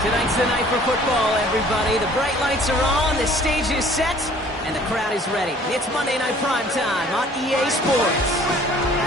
Tonight's the night for football, everybody. The bright lights are on, the stage is set, and the crowd is ready. It's Monday Night Primetime on EA Sports.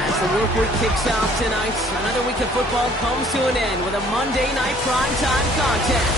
As the work week kicks off tonight, another week of football comes to an end with a Monday Night Primetime contest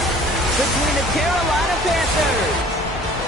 between the Carolina Panthers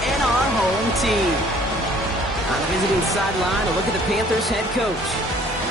and our home team. On the visiting sideline, a look at the Panthers head coach.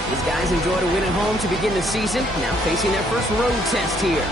These guys enjoyed a win at home to begin the season, now facing their first road test here.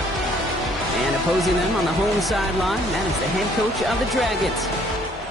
And opposing them on the home sideline, that is the head coach of the Dragons.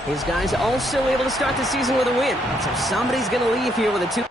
His guys also able to start the season with a win, so somebody's going to leave here with a 2.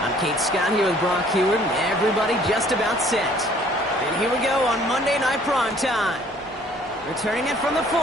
I'm Kate Scott here with Brock Heward, and everybody just about set. And here we go on Monday Night Primetime. Returning it from the 4.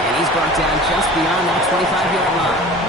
And he's brought down just beyond that 25-yard line.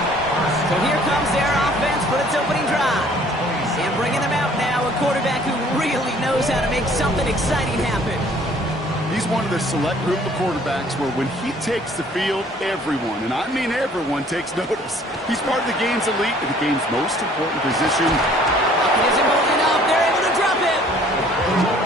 So here comes their offense for its opening drive. And bringing them out now, a quarterback who really knows how to make something exciting happen. He's one of the select group of quarterbacks where when he takes the field, everyone, and I mean everyone, takes notice. He's part of the game's elite and the game's most important position. It isn't holding up. They're able to drop it.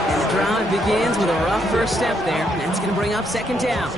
And the drive begins with a rough first step there. That's going to bring up second down.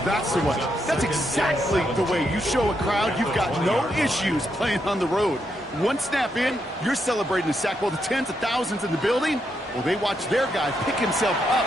That's the way. That's exactly the way you show a crowd you've got no issues playing on the road. One snap in, you're celebrating a sack while the tens of thousands in the building, well, they watch their guy pick himself up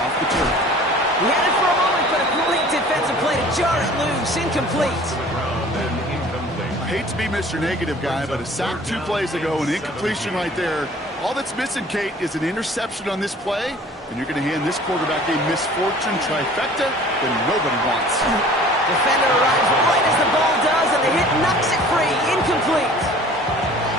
off the turf. He had it for a moment, but a great defensive play to jar it loose. Incomplete. I hate to be Mr. Negative guy, but a sack 2 plays ago, an incompletion right there. All that's missing, Kate, is an interception on this play, and you're going to hand this quarterback a misfortune trifecta that nobody wants. Defender arrives right as the ball does, and the hit knocks it free. Incomplete.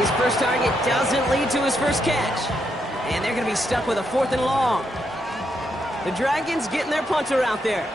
His first target doesn't lead to his first catch, and they're going to be stuck with a 4th and long. The Dragons getting their punter out there.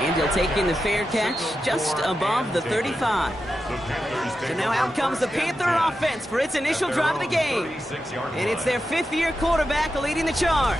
And he'll take in the fair catch just above the 35. So now out comes the Panther offense for its initial drive of the game. And it's their 5th-year quarterback leading the charge.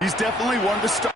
He's definitely one of the stars.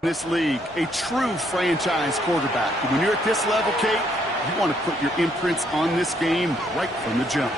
This league, a true franchise quarterback. When you're at this level, Kate, you want to put your imprints on this game right from the jump.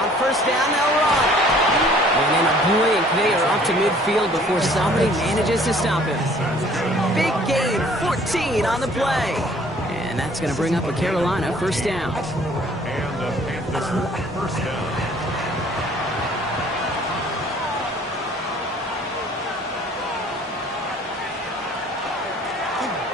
On first down, they'll run. And in a blink, they are off to midfield before somebody manages to stop him. Big gain, 14 on the play. And that's going to bring up a Carolina first down. And the Panthers first down.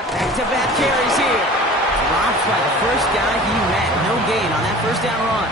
Back-to-back carries here. Dropped by the first guy he met. No gain on that first down run.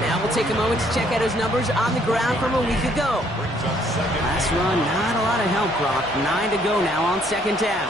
Now we'll take a moment to check out his numbers on the ground from a week ago. Last run, not a lot of help, Brock. 9 to go now on second down.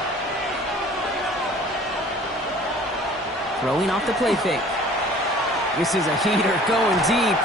Throwing off the play fake. This is a heater going deep.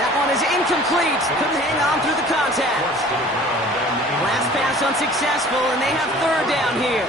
That one is incomplete. Couldn't hang on through the contact. Last pass unsuccessful, and they have third down here.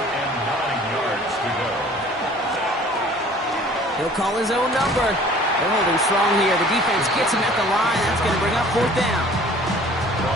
He'll call his own number. They're holding strong here. The defense gets him at the line. That's going to bring up fourth down.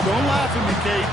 Don't laugh at me, Kate.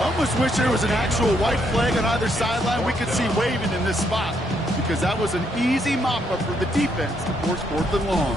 I almost wish there was an actual white flag on either sideline we could see waving in this spot, because that was an easy mop-up for the defense to force 4th and long.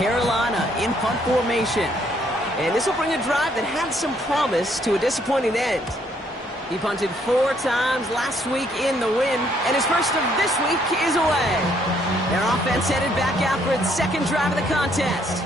Carolina in punt formation. And this will bring a drive that had some promise to a disappointing end. He punted 4 times last week in the win, and his first of this week is away. Their offense headed back out for its second drive of the contest.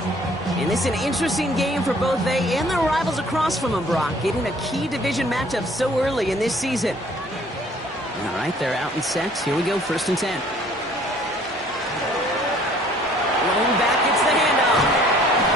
And this is an interesting game for both they and their rivals across from them, Brock, getting a key division matchup so early in this season. All right, they're out and set. Here we go, 1st and 10. Rolling back, it's the handoff.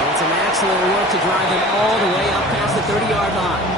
And some excellent work to drive them all the way up past the 30-yard line.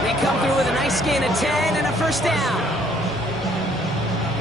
They come through with a nice gain of 10 and a first down.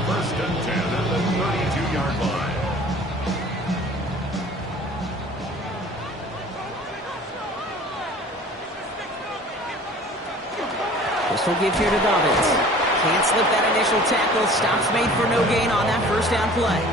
1st and 10 at the 32-yard line. Pistol give here to Dobbins. Can't slip that initial tackle. Stops made for no gain on that first down play.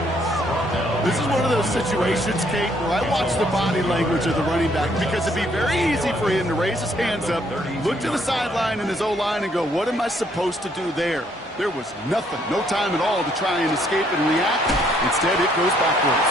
This is one of those situations, Kate, where I watch the body language of the running back because it'd be very easy for him to raise his hands up, look to the sideline in his O-line and go, what am I supposed to do there? There was nothing, no time at all to try and escape and react. Instead, it goes backwards.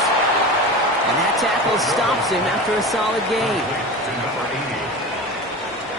And that tackle stops him after a solid gain. To number 80.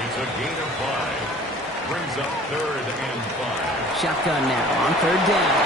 It's a gain of 5. Brings up 3rd and 5. Shotgun now on 3rd down.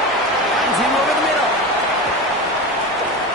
Finds him over the middle.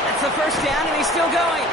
That's the first down, and he's still going.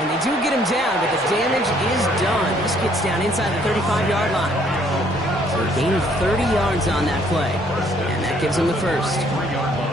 And they do get him down, but the damage is done. This gets down inside the 35-yard line. So a gain of 30 yards on that play. And that gives him the first. 3-yard line.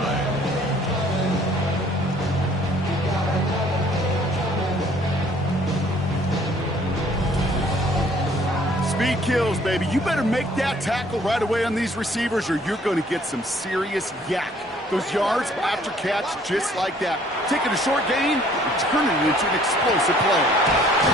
Speed kills, baby. You better make that tackle right away on these receivers or you're going to get some serious yak. Those yards after catch just like that. Taking a short gain and turning it into an explosive play.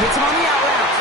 Gets him on the out route.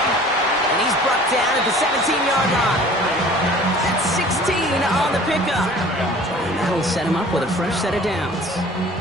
And he's brought down at the 17-yard line. That's 16 on the pickup. And that'll set him up with a fresh set of downs.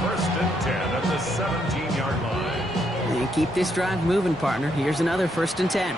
1st and 10 at the 17-yard line. And keep this drive moving, partner. Here's another 1st and 10.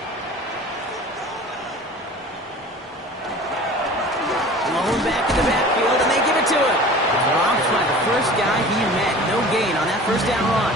Rolling back in the backfield, and they give it to him. Dropped by the first guy he met. No gain on that first down run.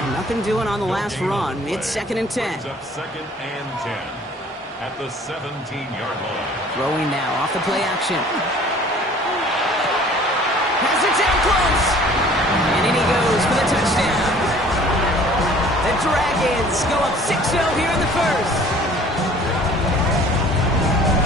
And nothing doing on the last run. It's 2nd and 10. Brings up 2nd and 10 at the 17-yard line. Throwing now off the play action. Has it down close. And in he goes for the touchdown. The Dragons go up 6-0 here in the first.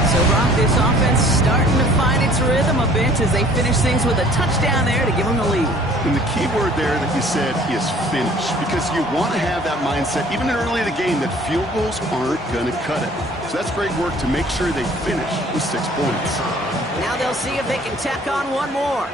So, Brock, this offense starting to find its rhythm a bit as they finish things with a touchdown there to give them the lead. And the key word there that you said is finish, because you want to have that mindset, even early in the game, that field goals aren't going to cut it. So that's great work to make sure they finish with 6 points. Now they'll see if they can tack on one more.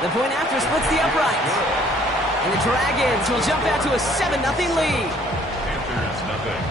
The point after splits the uprights. And the Dragons will jump out to a 7-0 lead. Panthers nothing.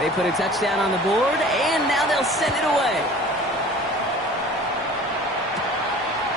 They put a touchdown on the board, and now they'll send it away.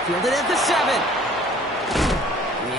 Fielded at the 7.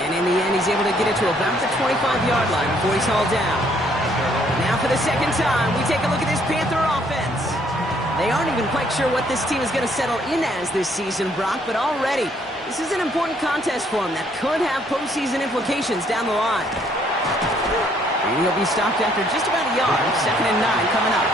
And in the end, he's able to get it to about the 25-yard line before he's hauled down. Now for the second time, we take a look at this Panther offense. They aren't even quite sure what this team is going to settle in as this season, Brock, but already, this is an important contest for them that could have postseason implications down the line. And he'll be stopped after just about a yard. 2nd and 9 coming up.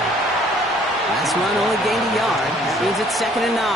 Last run only gained a yard. That means it's 2nd and 9.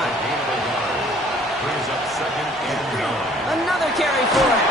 Brings up 2nd and 9. Another carry for it.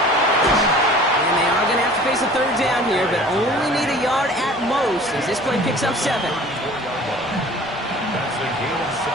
And they are going to have to face a 3rd down here, but only need a yard at most as this play picks up 7. That's a gain of 7.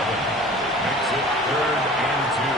Makes it 3rd and 2.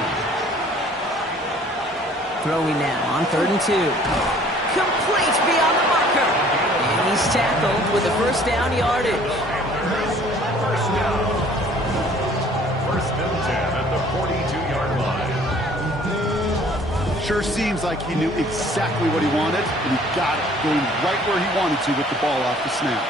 Throwing now on 3rd and 2. Complete beyond the marker. And he's tackled with the first down yardage. First down. 1st and 10 at the 42-yard line. Sure seems like he knew exactly what he wanted, and he got it, going right where he wanted to with the ball off the snap.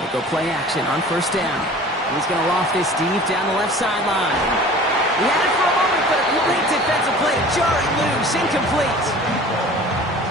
They go play action on 1st down. He's going to loft this deep down the left sideline. He had it for a moment, but a great defensive play. Jarring loose, incomplete.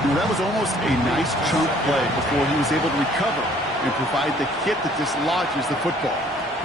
That was almost a nice chunk play before he was able to recover and provide the hit that dislodges the football.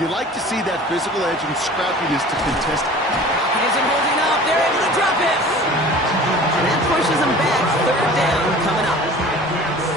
You like to see that physical edge and scrappiness to contest. He isn't holding up. They're able to drop it. And that pushes them back. Third down coming up.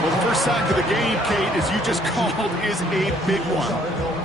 Well, the first sack of the game, Kate, as you just called, is a big one.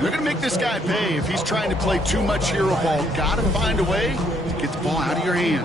They're going to make this guy pay if he's trying to play too much hero ball. Got to find a way to get the ball out of your hand.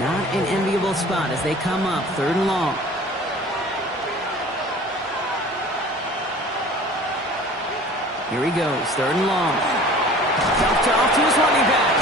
Not an enviable spot as they come up. Third and long. Here he goes. Third and long. Dumped off to his running back.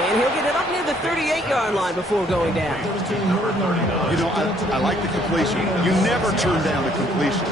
And he'll get it up near the 38-yard line before going down. You know, I like the completion. You never turn down the completion.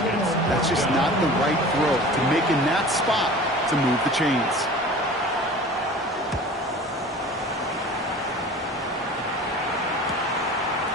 That's just not the right throw to make in that spot to move the chains.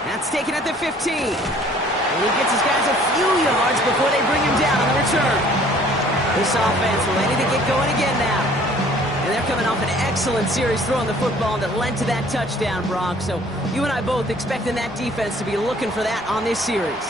That's taken at the 15. And he gets his guys a few yards before they bring him down on the return. This offense ready to get going again now. And they're coming off an excellent series throwing the football that led to that touchdown, Brock. So you and I both expecting that defense to be looking for that on this series.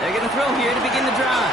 They're going to throw here to begin the drive.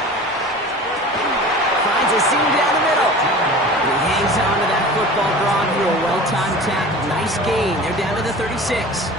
Finds a seam down the middle. And he hangs on to that football, Brock, through a well-timed tackle. Nice gain. They're down to the 36.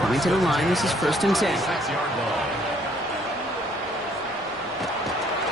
Coming to the line, this is 1st and 10.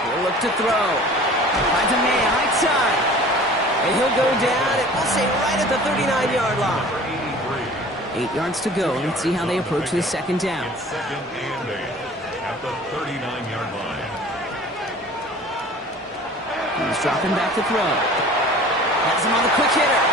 He'll look to throw. Finds a man right side. And he'll go down, and we'll say right at the 39-yard line. 8 yards to go. Let's see how they approach this second down. It's 2nd and 8 at the 39-yard line. He's dropping back to throw. Has him on the quick hitter.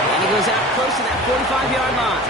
And he goes out close to that 45-yard line.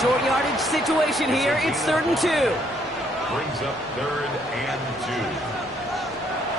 Short yardage situation here. It's 3rd and 2. Brings up 3rd and 2.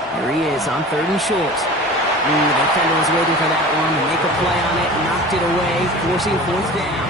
Here he is on 3rd and short. The defender was waiting for that one to make a play on it. Knocked it away, forcing 4th down.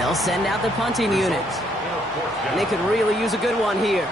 They'll send out the punting unit. And they could really use a good one here.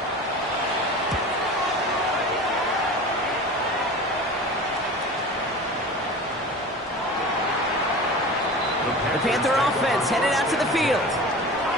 The Panther offense headed out to the field.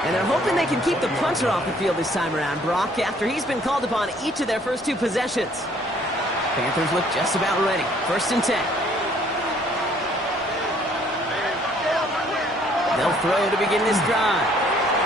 And they're hoping they can keep the punter off the field this time around, Brock, after he's been called upon each of their first 2 possessions. Panthers look just about ready. 1st and 10. They'll throw to begin this drive.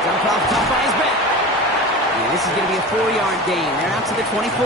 Dump off top by his back. And this is going to be a 4-yard gain. They're out to the 24.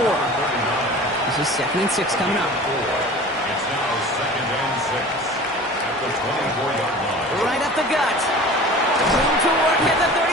This is 2nd and 6 coming up. It's now 2nd and 6 at the 24-yard line. Right up the gut. Room to work at the 35.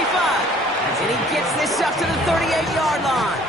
And he gets this up to the 38-yard line.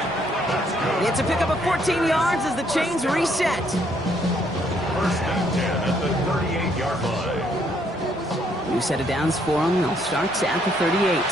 It's a pickup of 14 yards as the chains reset. 1st and 10 at the 38-yard line. New set of downs for them. They'll start at the 38.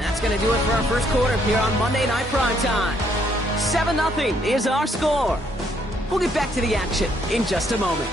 That's going to do it for our first quarter here on Monday Night Primetime. 7-0 is our score. We'll get back to the action in just a moment.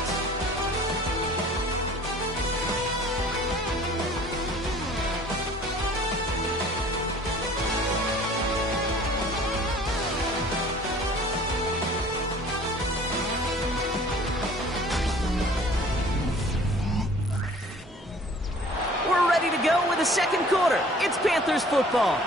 We're ready to go with the second quarter. It's Panthers football.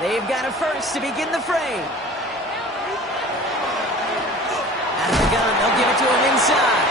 They've got a first to begin the frame. Out of the gun, they'll give it to him inside.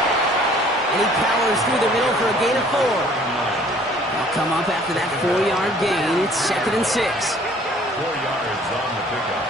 And he powers through the middle for a gain of 4. They'll come up after that 4-yard gain. It's 2nd and 6. 4 yards on the pickup.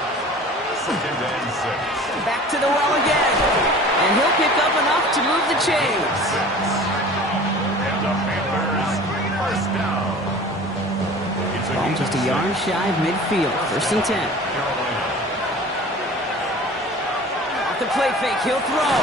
2nd and 6. Back to the well again. And he'll pick up enough to move the chains. And the Panthers, first down. Ball just a yard shy of midfield. 1st and 10. Off the play fake, he'll throw.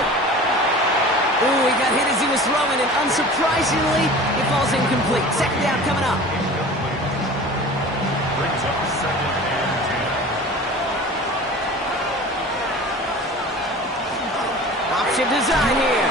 Ooh, he got hit as he was throwing, and unsurprisingly, it falls incomplete. Second down coming up. Brings up 2nd and 10. Option design here.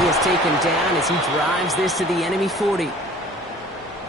He is taken down as he drives this to the enemy 40.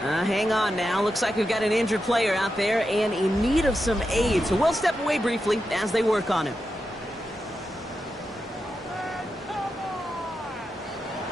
Hang on now. Looks like we've got an injured player out there and in need of some aid. So we'll step away briefly as they work on him.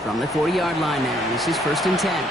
From the 40-yard line now. This is 1st and 10.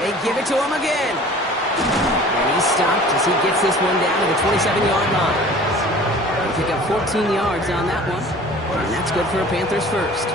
They give it to him again. And he's stopped as he gets this one down to the 27-yard line. They pick up 14 yards on that one. And that's good for a Panthers first.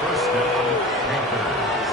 First down, Panthers.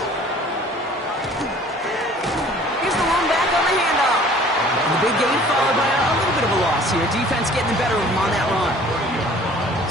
Here's the run back on the handoff. The big gain followed by a little bit of a loss here. Defense getting the better of him on that run.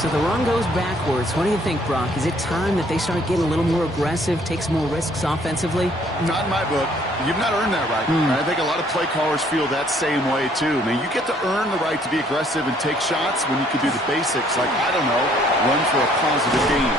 So the run goes backwards. What do you think, Brock? Is it time that they start getting a little more aggressive, take some more risks offensively? Not in my book. You've not earned that right. I think a lot of play callers feel that same way, too. I mean, you get to earn the right to be aggressive and take shots when you can do the basics, like, I don't know, run for a positive gain.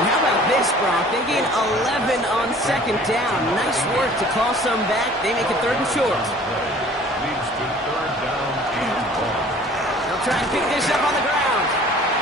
And how about this, Brock? They gain 11 on 2nd down. Nice work to call some back. They make it 3rd and short. Leads to 3rd down and 1. They'll try and pick this up on the ground.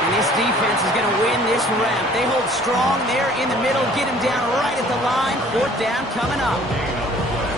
And this defense is going to win this round. They hold strong there in the middle, get him down right at the line. 4th down coming up.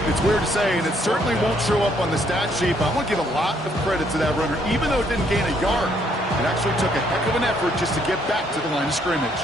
It's weird to say, and it certainly won't show up on the stat sheet, but I want to give a lot of credit to that runner. Even though it didn't gain a yard, it actually took a heck of an effort just to get back to the line of scrimmage.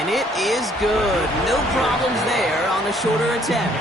And it is good. No problems there on the shorter attempt.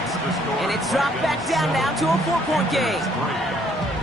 And it's dropped back down now to a 4-point game.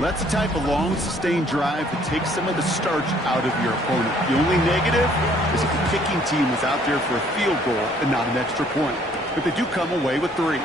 That's the type of long, sustained drive that takes some of the starch out of your opponent. The only negative is if the kicking team was out there for a field goal and not an extra point. But they do come away with 3.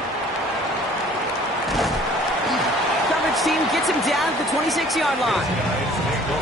Coverage team gets him down at the 26-yard line.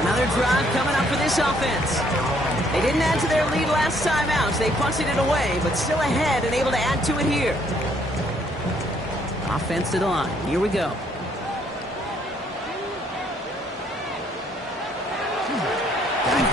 Another drive coming up for this offense. They didn't add to their lead last time out, so they punted it away, but still ahead and able to add to it here. Offense to the line. Here we go.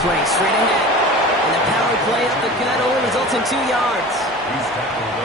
Play straight ahead. And the power play up the gut only results in 2 yards.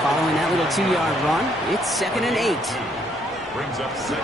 Following that little 2-yard run, it's 2nd and 8.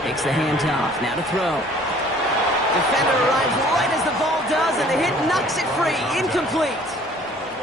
Takes the handoff. Now to throw. Defender arrives right as the ball does, and the hit knocks it free. Incomplete.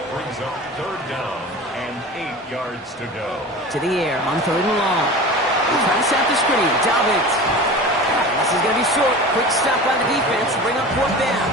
Brings up 3rd down and 8 yards to go. To the air on 3rd and long. They try to set the screen. Dobbins. This is going to be short. Quick stop by the defense to bring up 4th down.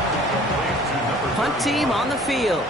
Punt team on the field.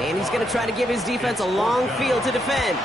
And he's going to try to give his defense a long field to defend.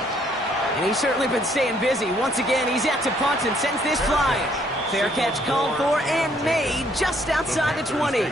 And he's certainly been staying busy. Once again, he's out to punt and sends this flying. Fair catch called for and made just outside the 20.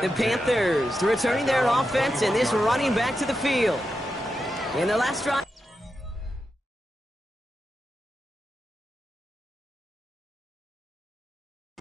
The Panthers returning their offense and this running back to the field. In the last drive.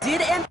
Did end.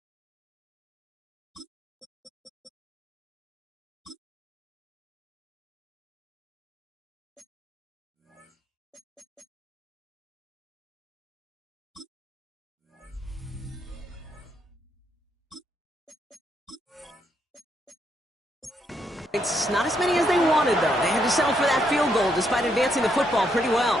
It's not as many as they wanted, though. They had to settle for that field goal despite advancing the football pretty well.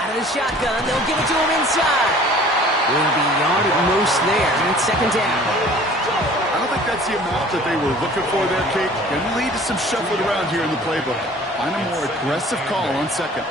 Out of the shotgun, they'll give it to him inside. Will be yard at most there, and it's 2nd down. I don't think that's the amount that they were looking for there, Kate. Can lead to some shuffling around here in the playbook. Find a more aggressive call on 2nd.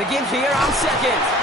The give here on 2nd.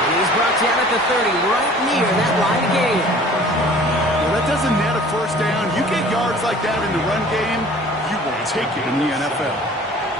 And he's brought down at the 30, right near that line of game. Well, that doesn't net a 1st down. You get yards like that in the run game, you will take it in the NFL.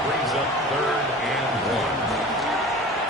Brings up 3rd and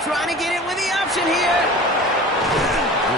1. Trying to get it with the option here.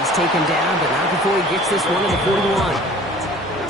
He's taken down, but not before he gets this one to the 41.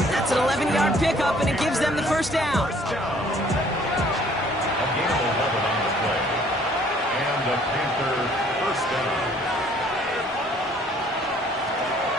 That's an 11-yard pickup, and it gives them the 1st down. A gain of 11 on the play. And the Panther 1st down.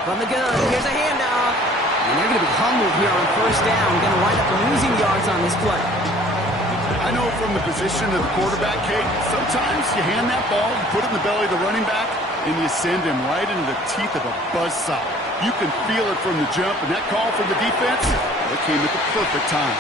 From the gun, here's a handoff. And they're going to be humbled here on 1st down. Going to wind up losing yards on this play. I I know from the position of the quarterback, Kate, sometimes you hand that ball, you put it in the belly of the running back, and you send him right into the teeth of a buzzsaw. You can feel it from the jump, and that call from the defense, it came at the perfect time.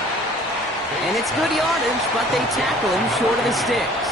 And it's good yardage, but they tackle him short of the sticks.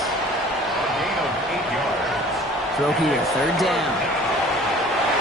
A gain of 8 yards. Throw here, third down.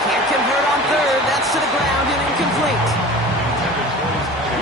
Can't convert on third. That's to the ground and incomplete.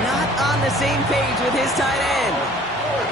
Not on the same page with his tight end.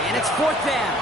And it's fourth down.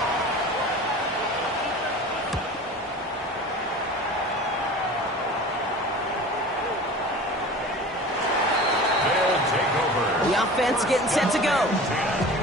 They'll take over. The offense getting set to go.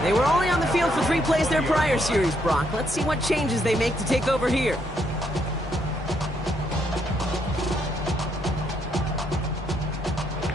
They were only on the field for 3 plays their prior series, Brock. Let's see what changes they make to take over here.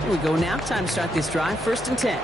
Here we go now. Time to start this drive. 1st and 10.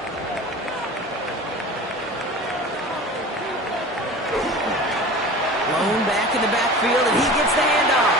Blown back in the backfield, and he gets the handoff.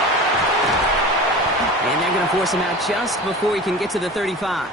And they're going to force him out just before he can get to the 35.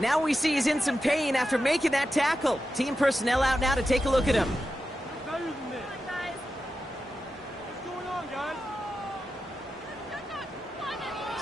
Now we see he's in some pain after making that tackle. Team personnel out now to take a look at him.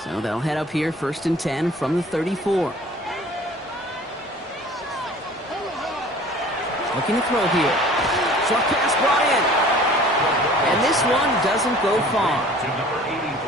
So they'll head up here, 1st and 10 from the 34. Looking to throw here. Short pass brought in. And this one doesn't go far.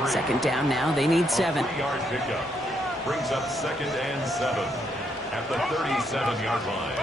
2nd down now. They need 7. 3-yard pickup. Brings up 2nd and 7 at the 37-yard line.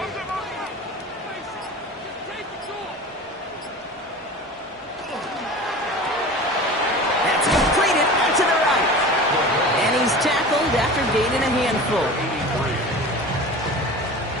That's completed out to the right. And he's tackled after gaining a handful.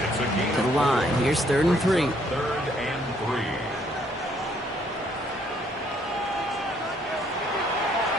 It's a gain To the line. Here's 3rd and 3. 3rd and 3.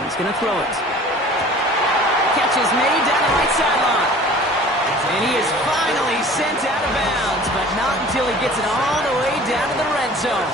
He's going to throw it. Catch is made down the right sideline. And he is finally sent out of bounds, but not until he gets it all the way down to the red zone.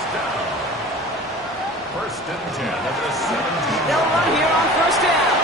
1st and 10 at the 17. They'll run here on 1st down.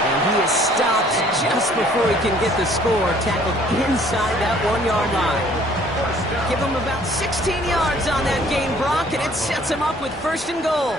And he is stopped just before he can get the score, tackled inside that 1-yard line. Give him about 16 yards on that gain, Brock, and it sets him up with 1st and goal.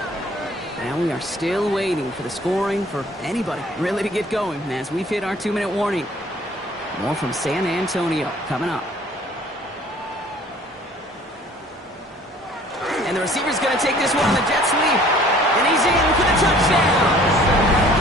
And we are still waiting for the scoring for anybody really to get going as we've hit our 2-minute warning. More from San Antonio coming up. And the receiver's going to take this one on the jet sweep. And he's in for the touchdown.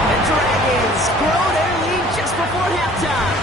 The Dragons grow their lead just before halftime.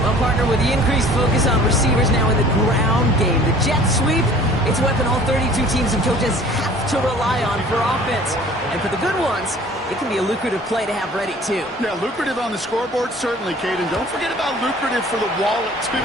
Well, partner, with the increased focus on receivers now in the ground game, the jet sweep, it's a weapon all 32 teams and coaches have to rely on for offense. And for the good ones, it can be a lucrative play to have ready, too. Yeah, lucrative on the scoreboard, certainly, Kate. And don't forget about lucrative for the wallet, too.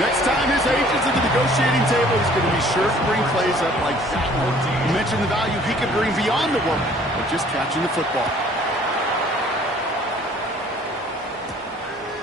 Next time his agent's at the negotiating table, he's going to be sure to bring plays up like that one. You mentioned the value he could bring beyond the work of just catching the football.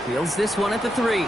Fields this one at the 3.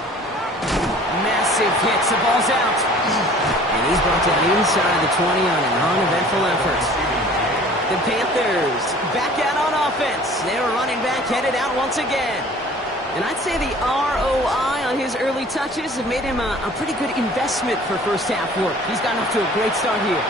Massive hits. The ball's out. And he's brought down inside the 20 on an uneventful effort. The Panthers back out on offense. Their running back headed out once again. And I'd say the ROI on his early touches have made him a pretty good investment for first half work. He's gotten off to a great start here.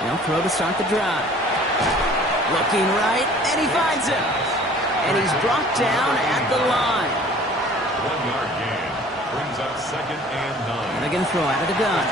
They'll throw to start the drive. Looking right, and he finds him. And he's brought down at the line. 1-yard gain. Brings up 2nd and 9. And they're going to throw out of the gun.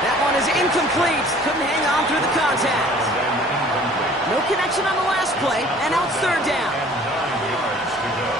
That one is incomplete. Couldn't hang on through the contact. No connection on the last play, and now it's 3rd down. And 9 yards to go.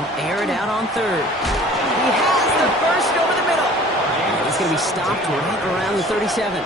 We'll air it out on 3rd. He has the first over the middle. And he's going to be stopped right around the 37.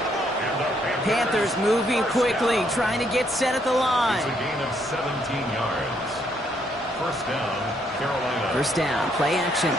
Panthers moving quickly, trying to get set at the line. It's a gain of 17 yards. 1st down, Carolina. 1st down, play action.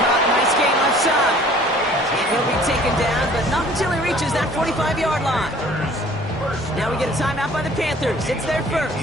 Caught, nice gain left side. And he'll be taken down, but not until he reaches that 45-yard line. Now we get a timeout by the Panthers. It's their first.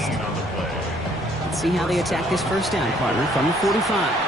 Let's see how they attack this 1st down, partner, from the 45.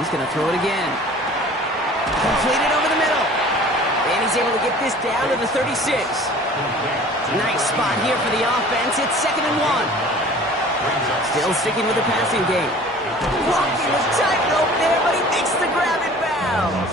He's going to throw it again. Completed over the middle. And he's able to get this down to the 36. Nice spot here for the offense. It's 2nd and 1. Still sticking with the passing game. Walking the tightrope there, but he makes the grab and bounds.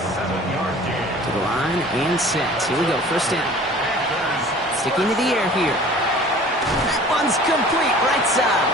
To the line and set. Here we go, 1st down. Sticking to the air here. That one's complete, right side.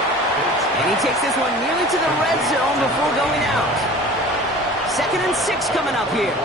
And he takes this one nearly to the red zone before going out. 2nd and 6 coming up here.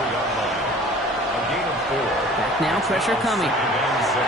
Back now, pressure coming.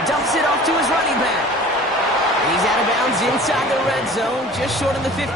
Dumps it off to his running back. And he's out of bounds inside the red zone, just short of the 15.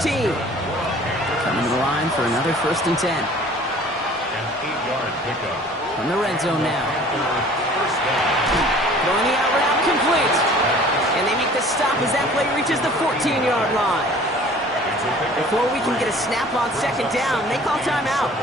Coming to the line for another 1st and 10. An 8-yard pickup. From the red zone now. Throwing the out route complete. And they make the stop as that play reaches the 14-yard line. Before we can get a snap on 2nd down, they call timeout.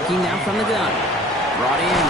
Working now from the gun. Brought in.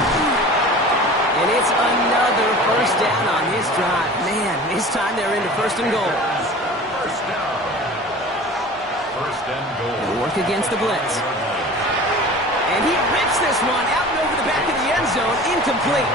And it's another 1st down on this drive. Man, this time they're into 1st and goal. They'll work against the blitz. And he rips this one out and over the back of the end zone. Incomplete.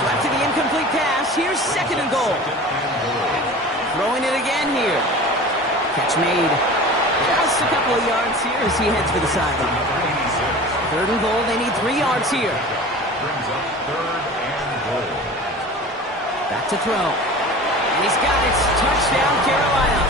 So after the incomplete pass, here's 2nd and goal. Throwing it again here. Catch made. Just a couple of yards here as he heads for the sideline. 3rd and goal. They need 3 yards here. Brings up 3rd and goal. Back to throw. And he's got it. Touchdown, Carolina.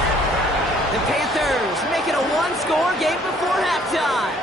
The Panthers make it a 1-score game before halftime.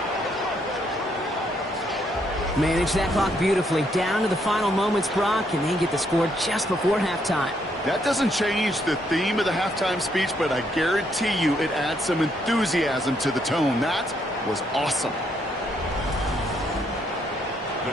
Manage that clock beautifully. Down to the final moments, Brock, and they get the score just before halftime. That doesn't change the theme of the halftime speech, but I guarantee you it adds some enthusiasm to the tone. That was awesome.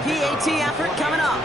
PAT effort coming up.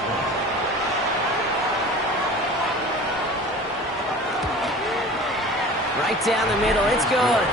Right down the middle. It's good.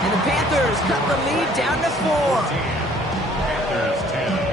And the Panthers cut the lead down to 4. Panthers 10.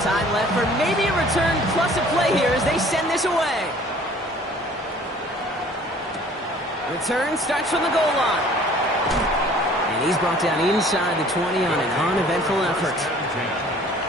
Time left for maybe a return plus a play here as they send this away. Return starts from the goal line. And he's brought down inside the 20 on an uneventful effort.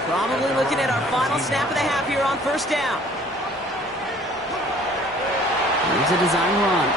Probably looking at our final snap of the half here on 1st down. Here's a design run.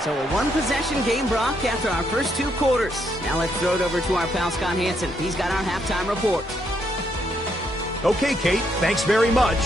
So a 1-possession game, Brock, after our first 2 quarters. Now let's throw it over to our pal Scott Hansen. He's got our halftime report. Okay, Kate, thanks very much.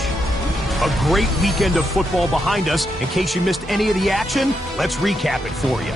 A great weekend of football behind us. In case you missed any of the action, let's recap it for you.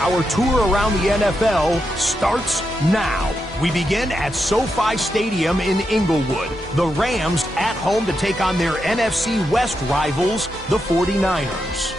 Our tour around the NFL starts now. We begin at SoFi Stadium in Inglewood. The Rams at home to take on their NFC West rivals, the 49ers.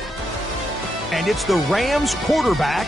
And it's the Rams quarterback.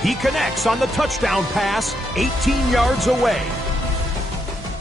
He connects on the touchdown pass 18 yards away.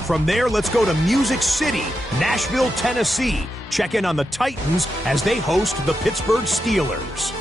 From there, let's go to Music City, Nashville, Tennessee. Check in on the Titans as they host the Pittsburgh Steelers.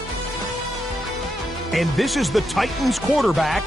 And this is the Titans quarterback.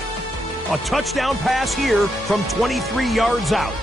A touchdown pass here from 23 yards out.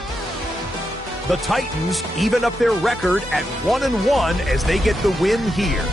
The Titans even up their record at 1-1 as they get the win here.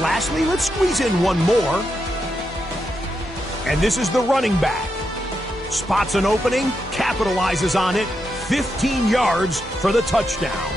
Lastly, let's squeeze in one more. And this is the running back. Spots an opening, capitalizes on it, 15 yards for the touchdown.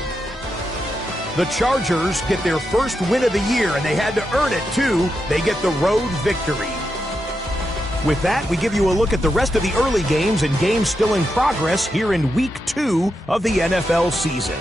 The Chargers get their first win of the year, and they had to earn it, too. They get the road victory. With that, we give you a look at the rest of the early games and games still in progress here in Week 2 of the NFL season.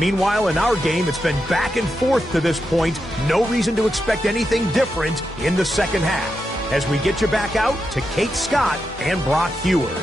Meanwhile, in our game, it's been back and forth to this point. No reason to expect anything different in the second half. As we get you back out to Kate Scott and Brock Heward.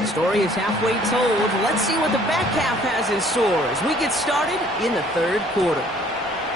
The story is halfway told. Let's see what the back half has in store as we get started in the third quarter.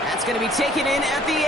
That's going to be taken in at the 8.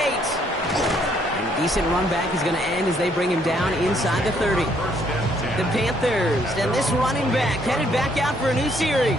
And a decent run back is going to end as they bring him down inside the 30. The Panthers and this running back headed back out for a new series.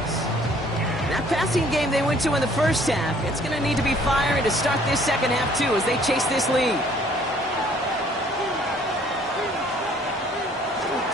That passing game they went to in the first half, it's going to need to be firing to start this second half too as they chase this lead.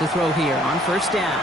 To throw here on first down.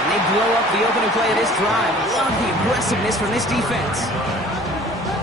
And they blow up the opening play of this drive. Love the aggressiveness from this defense.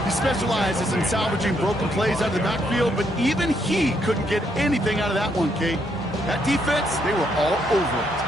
He specializes in salvaging broken plays out of the backfield, but even he couldn't get anything out of that one, Kate. That defense, they were all over it.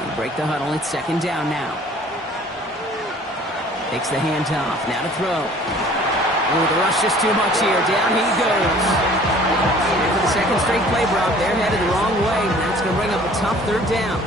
They break the huddle. It's second down now. Takes the handoff. Now to throw. Ooh, the rush just too much here. Down he goes. And for the second straight play, Brock, they're headed the wrong way, and that's going to bring up a tough third down.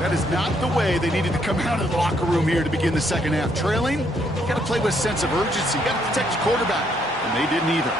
That is not the way they needed to come out of the locker room here to begin the second half. Trailing, you got to play with a sense of urgency. You got to protect your quarterback, and they didn't either.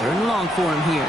Third and long for him here.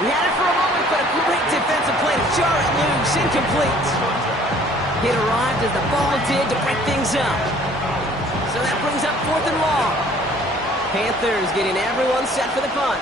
We had it for a moment, but a great defensive play to jar it loose. Incomplete. Hit arrived as the ball did to break things up. So that brings up fourth and long. Panthers getting everyone set for the punt.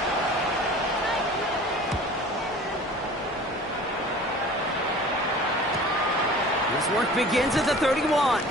This work begins at the 31.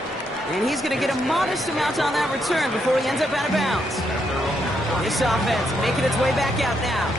And he's going to get a modest amount on that return before he ends up out of bounds. This offense making its way back out now.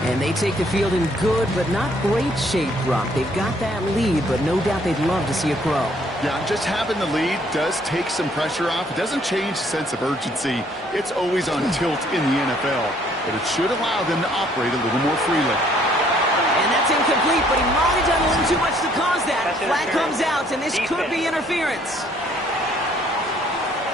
And they take the field in good but not great shape, Brock. They've got that lead, but no doubt they'd love to see it grow. Yeah, just having the lead does take some pressure off. It doesn't change the sense of urgency. It's always on tilt in the NFL, but it should allow them to operate a little more freely. And that's incomplete, but he might have done a little too much to cause that. Flag comes out, and this could be interference.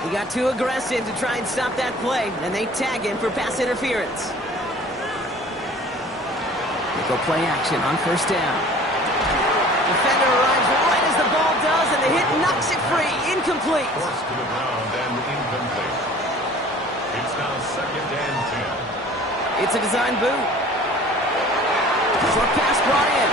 He got too aggressive to try and stop that play, and they tag him for pass interference. They go play action on first down. Defender arrives right as the ball does, and the hit knocks it free. Incomplete. Forced to the ground and incomplete. It's now second and 10. It's a design boot. Short pass brought in.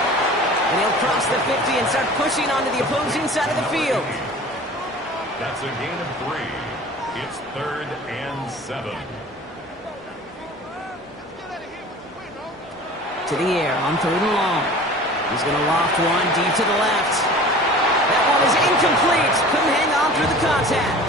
And he'll cross the 50 and start pushing onto the opposing side of the field. That's a gain of 3. It's third and 7. To the air on third and long. He's going to loft one deep to the left. That one is incomplete. Couldn't hang on through the contact.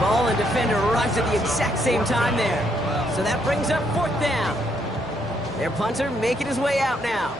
Ball and defender arrives at the exact same time there. So that brings up fourth down. Their punter making his way out now.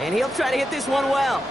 And he'll try to hit this one well.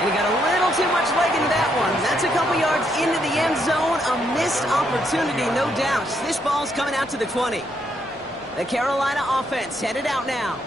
And he got a little too much leg into that one. That's a couple yards into the end zone. A missed opportunity, no doubt. This ball's coming out to the 20. The Carolina offense headed out now.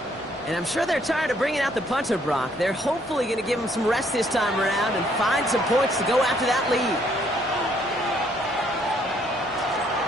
And I'm sure they're tired of bringing out the punter, Brock. They're hopefully going to give him some rest this time around and find some points to go after that lead.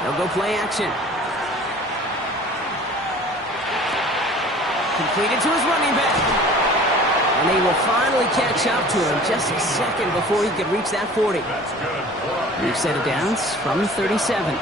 They'll go play action. Completed to his running back. And they will finally catch up to him just a second before he could reach that 40. New set of downs from the 37.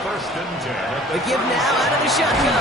First and 10. The give now out of the shotgun.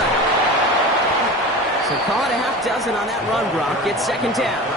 So call it a half dozen on that run, Brock. It's second down.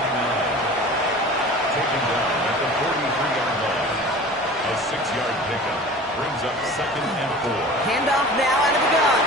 Taken down at the 43-yard line. A 6-yard pickup brings up second and 4. Handoff now out of the gun.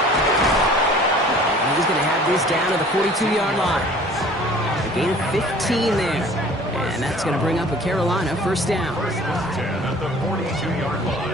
And he's going to have this down to the 42-yard line. Gain of 15 there. And that's going to bring up a Carolina first down. First and 10 at the 42-yard line.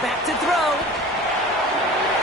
Back to throw.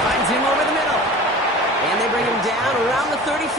Finds him over the middle. And they bring him down around the 34.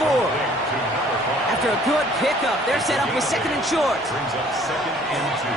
After a good pickup, they're set up with second and short. Brings up second and 2.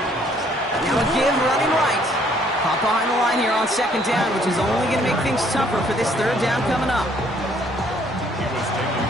Now a give running right. Pop behind the line here on second down, which is only going to make things tougher for this third down coming up.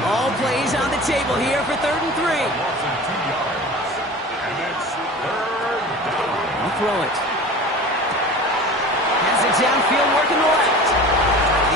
All plays on the table here for third and 3. And it's third down. I'll throw it. Has it downfield working the left.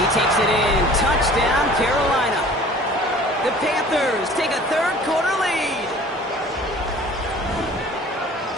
He takes it in. Touchdown, Carolina. The Panthers take a third-quarter lead.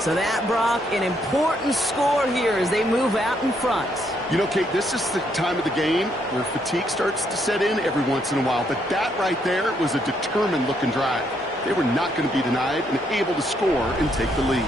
So that, Brock, an important score here as they move out in front. You know, Kate, this is the time of the game where fatigue starts to set in every once in a while. But that right there was a determined-looking drive. They were not going to be denied and able to score and take the lead.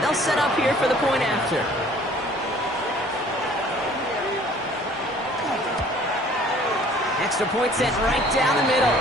They'll set up here for the point after. Extra point sent right down the middle.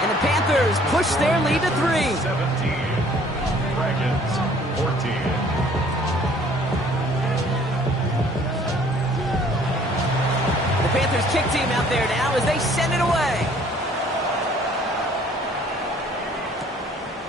And the Panthers push their lead to 3. 17. Dragons 14. The Panthers kick team out there now as they send it away.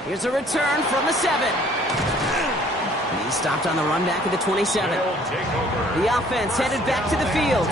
Here's a return from the 7. He's stopped on the run back at the 27. The offense headed back to the field.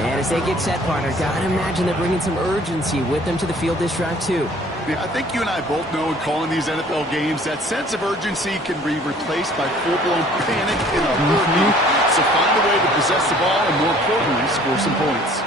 And as they get set, partner, gotta imagine they're bringing some urgency with them to the field this drive, too. Yeah, I think you and I both know in calling these NFL games that sense of urgency can be replaced by full-blown panic in a heartbeat. So find a way to possess the ball and, more importantly, score some points.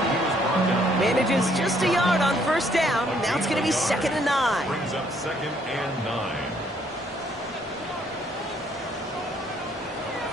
Manages just a yard on first down. Now it's going to be 2nd and 9. Brings up 2nd and 9.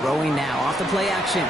Throwing now off the play action.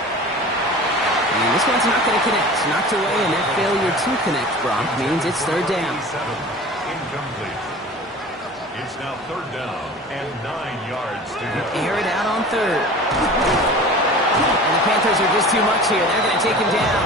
And this one's not going to connect. Knocked away, and that failure to connect, Brock, means it's 3rd down. Incomplete. It's now 3rd down and 9 yards to go. Air it out on 3rd. And the Panthers are just too much here. They're going to take him down.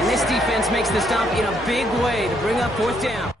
And this defense makes the stop in a big way to bring up 4th down.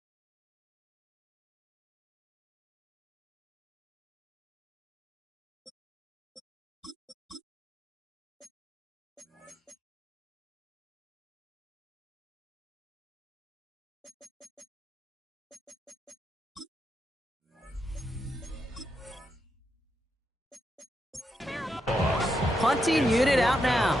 Punting unit out now.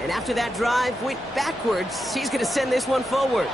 And after that drive went backwards, he's going to send this one forward.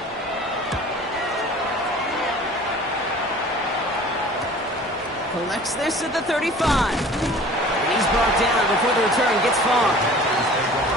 Collects this at the 35. And he's brought down before the return gets far.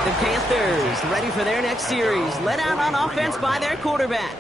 The Panthers ready for their next series, led out on offense by their quarterback.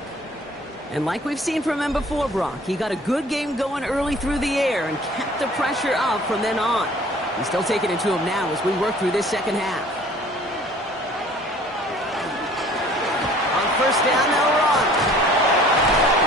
And like we've seen from him before, Brock, he got a good game going early through the air and kept the pressure up from then on. He's still taking it to him now as we work through this second half. On first down, they'll run.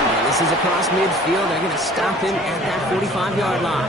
And this is across midfield. They're going to stop him at that 45-yard line.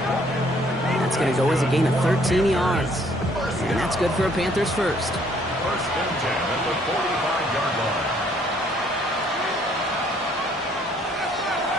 That's going to go as a gain of 13 yards. And that's good for a Panthers first. First and 10 at the 45-yard line.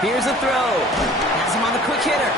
Here's a throw. Has him on the quick hitter.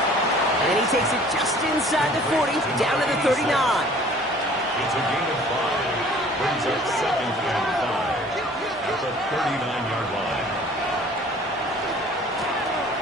And he takes it just inside the 40, down to the 39. It's a gain of 5. Brings up 2nd and 5 at the 39-yard line.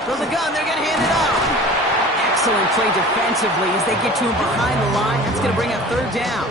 From the gun, they're going to hand it off. Excellent play defensively as they get to him behind the line. That's going to bring up 3rd down.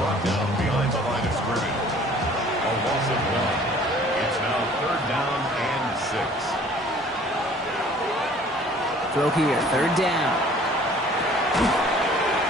Brought down behind the line of scrimmage. A loss of 1. It's now 3rd down and 6. Throw here, third down.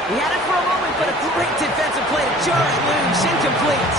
He had it for a moment, but a great defensive play to jar it loose. Incomplete.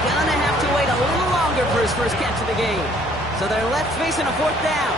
Gonna have to wait a little longer for his first catch of the game. So they're left facing a fourth down.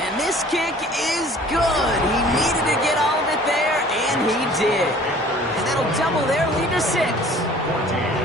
And this kick is good. He needed to get all of it there, and he did. And that'll double their lead to 6.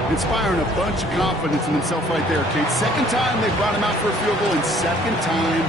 Inspiring a bunch of confidence in himself right there, Kate. Second time they brought him out for a field goal, and second time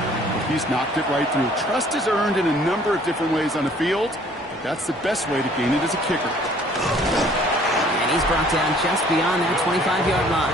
he's knocked it right through. Trust is earned in a number of different ways on the field, but that's the best way to gain it as a kicker. And he's brought down just beyond that 25-yard line.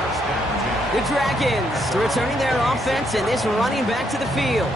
The Dragons returning their offense, and this running back to the field.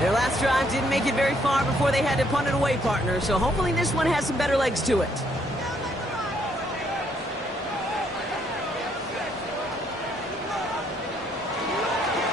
Their last drive didn't make it very far before they had to punt it away, partner, so hopefully this one has some better legs to it.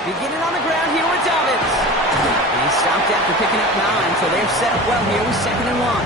Beginning on the ground here with Dobbins. And he stopped after picking up 9, so they're set up well here with 2nd and 1.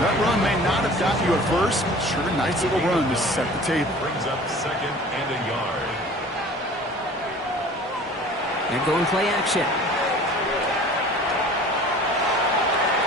That run may not have got you a first, but sure, nice little run to set the table. Brings up 2nd and a yard. They're going play action.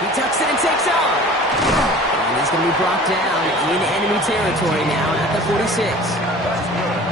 He tucks it and takes off. And he's going to be brought down in enemy territory now at the 46.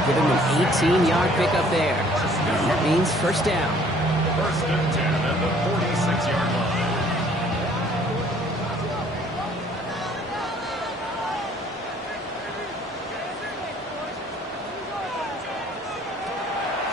Give him an 18-yard pickup there. And that means first down. 1st and 10 at the 46-yard line.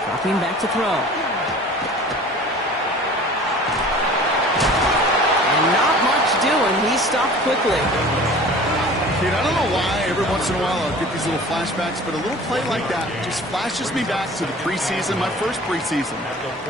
Dropping back to throw. And not much doing. He stopped quickly. Kid, I don't know why every once in a while I'll get these little flashbacks, but a little play like that just flashes me back to the preseason, my first preseason.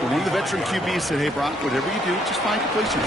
When one of the veteran QBs said, hey, Brock, whatever you do, just find completions.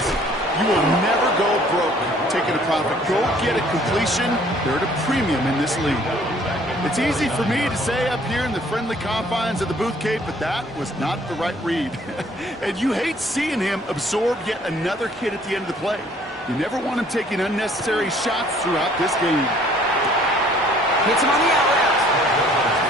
You will never go broke taking a profit. Go get a completion. They're at a premium in this league. It's easy for me to say up here in the friendly confines of the booth, Kate, but that was not the right read. And you hate seeing him absorb yet another hit at the end of the play. You never want him taking unnecessary shots throughout this game. Hits him on the out route.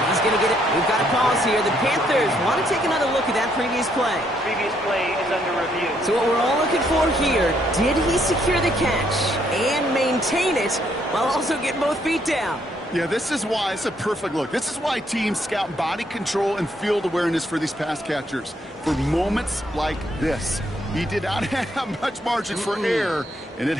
He's going to get it. We've got a pause here. The Panthers want to take another look at that previous play. Previous play is under review. So what we're all looking for here, did he secure the catch and maintain it while also getting both feet down? Yeah, this is why it's a perfect look. This is why teams scout body control and field awareness for these pass catchers. For moments like this. He did not have much margin for error, and it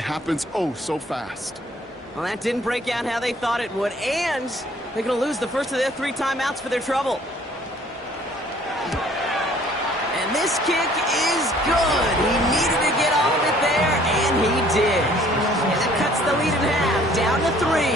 happens oh so fast. Well, that didn't break out how they thought it would, and they're going to lose the first of their 3 timeouts for their trouble. And this kick is good. He needed to get all of it there, and he did. And that cuts the lead in half, down to 3.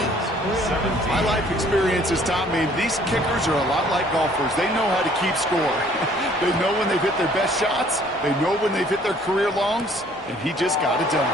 My life experience has taught me these kickers are a lot like golfers. They know how to keep score. They know when they've hit their best shots. They know when they've hit their career longs, and he just got it done.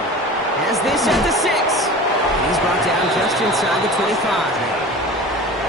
As this at the 6. He's brought down just inside the 25.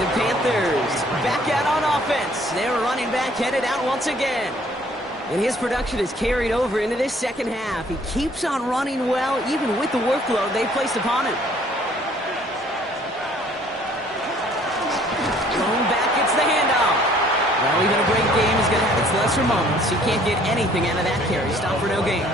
The Panthers back out on offense. Their running back headed out once again. And his production is carried over into this second half. He keeps on running well, even with the workload they placed upon him. Thrown back, it's the handoff. Well, even a great game is going to have its lesser moments. He can't get anything out of that carry. Stop for no gain.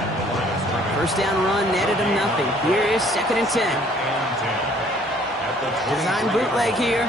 First down run netted him nothing. Here is 2nd and 10. Design bootleg here.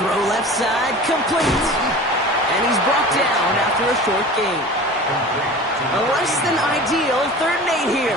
Throw left side, complete. And he's brought down after a short gain. A less than ideal 3rd and 8 here.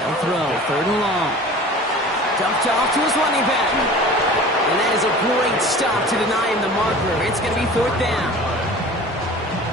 No throw, 3rd and long. Dumped off to his running back. And that is a great stop to deny him the marker. It's going to be 4th down.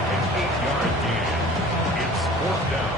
An 8-yard gain. It's 4th down.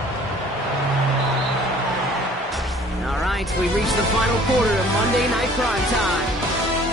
All right, we've reached the final quarter of Monday Night Prime Time.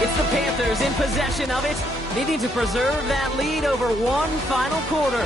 It's the Panthers in possession of it, needing to preserve that lead over one final quarter.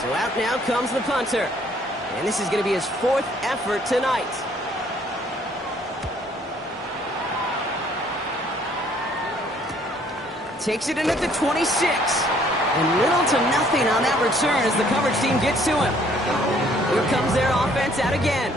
So out now comes the punter. And this is going to be his 4th effort tonight. Takes it in at the 26. And little to nothing on that return as the coverage team gets to him. Here comes their offense out again.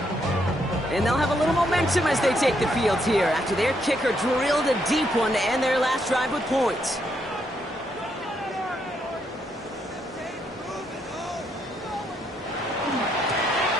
And they'll have a little momentum as they take the field here after their kicker drilled a deep one to end their last drive with points.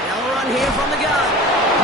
They'll run here from the gun.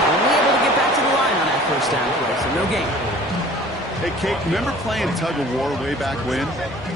Only able to get back to the line on that first down play, so no gain. Hey, Kate, remember playing tug-of-war way back when?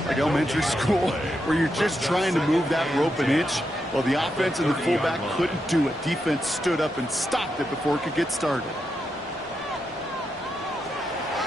Like elementary school, where you're just trying to move that rope an inch? Well, the offense and the fullback couldn't do it. Defense stood up and stopped it before it could get started.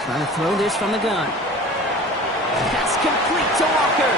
Trying to throw this from the gun. Pass complete to Walker.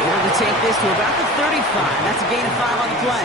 Able to take this to about the 35. That's a gain of 5 on the play.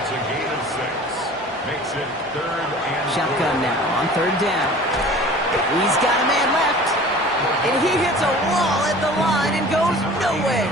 It's a gain of 6. Makes it 3rd and Shotgun now on 3rd down. He's got a man left. And he hits a wall at the line and goes nowhere.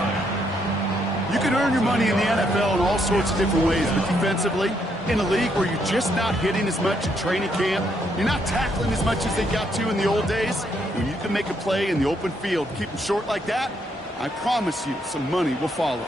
You can earn your money in the NFL in all sorts of different ways, but defensively, in a league where you're just not hitting as much at training camp, you're not tackling as much as they got to in the old days, when you can make a play in the open field, keep them short like that, I promise you some money will follow.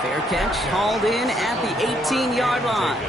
Fair catch hauled in at the 18-yard line.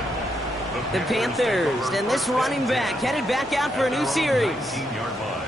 The Panthers and this running back headed back out for a new series. 18-yard line.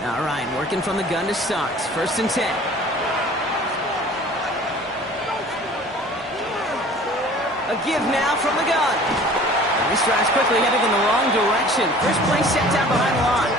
All right, working from the gun to start. 1st and 10. A give now from the gun. And this drive's quickly headed in the wrong direction. First play set down behind the line.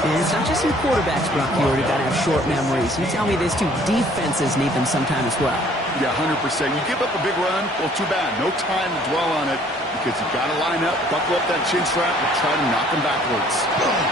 And it's not just some quarterbacks, Brock, you already got to have short memories. You tell me this too, defenses need them sometime as well. Yeah, 100%. You give up a big run, well, too bad. No time to dwell on it because you got to line up, buckle up that chin strap, and try to knock them backwards.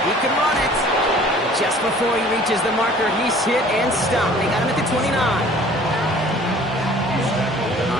He can run it. Just before he reaches the marker, he's hit and stopped. They got him at the 29. All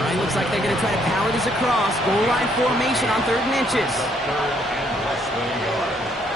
right, looks like they're going to try to power this across. Goal line formation on 3rd and inches.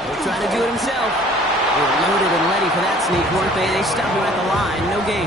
He'll try to do it himself. They were loaded and ready for that sneak, weren't they? They stopped him at the line. No gain.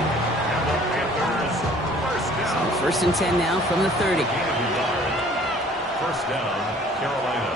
So 1st and 10 now from the 30. 1st down, Carolina.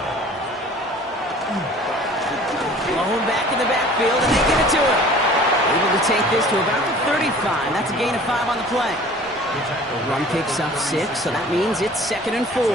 Blown back in the backfield, and they give it to him. Able to take this to about the 35. That's a gain of 5 on the play. Run picks up 6, so that means it's 2nd and 4.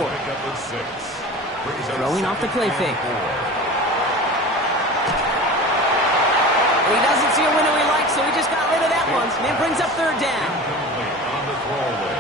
Throwing off the play fake. He doesn't see a window he likes, so he just got rid of that one. And it brings up 3rd down. On the throwaway.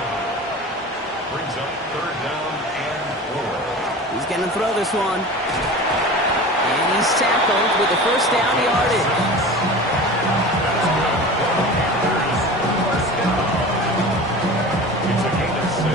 Brings up 3rd down and 4. He's going to throw this one. And he's tackled with the 1st down yardage. It's a gain of 6.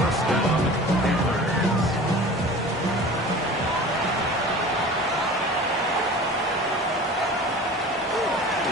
1st down, Panthers.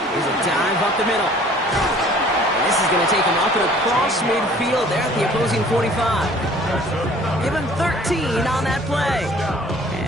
There's a dive up the middle. And this is going to take him up and across midfield there at the opposing 45. Give him 13 on that play.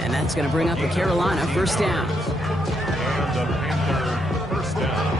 And that's going to bring up the Carolina 1st down. And the Panther 1st down.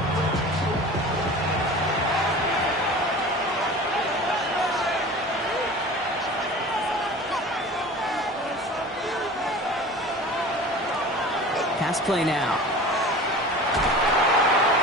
Pass play now.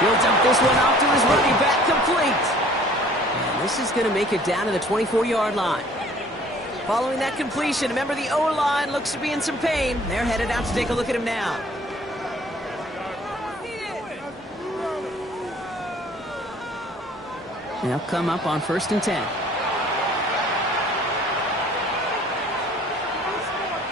He'll dump this one off to his running back, complete. And this is going to make it down to the 24-yard line. Following that completion, remember the O-line looks to be in some pain. They're headed out to take a look at him now. They'll come up on 1st and 10.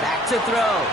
Back to throw.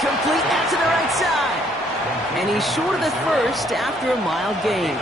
Complete out to the right side. And he's short of the 1st after a mild gain.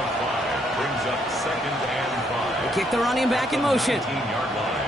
Brings up 2nd and 5. They kick the running back in motion. 18-yard line.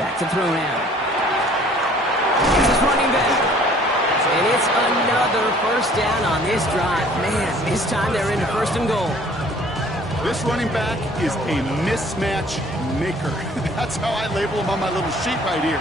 Back to throw now. Here's his running back. And it's another 1st down on this drive. Man, this time they're into 1st and goal. This running back is a mismatch maker. That's how I label him on my little sheet right here.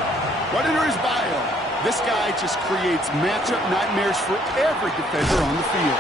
Right under his bio. This guy just creates matchup nightmares for every defender on the field.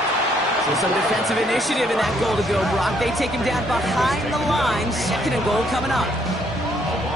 So some defensive initiative in that goal to go, Brock. They take him down behind the line. 2nd and goal coming up.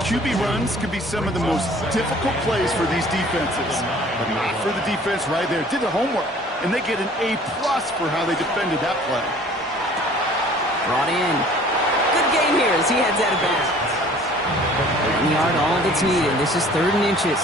QB runs could be some of the most difficult plays for these defenses. But not for the defense right there. Did their homework, and they get an A+ for how they defended that play. Brought in. Good game here as he heads out of bounds. 1 yard, all that's needed. This is 3rd and inches.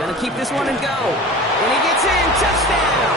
Gonna keep this one and go. And he gets in. Touchdown!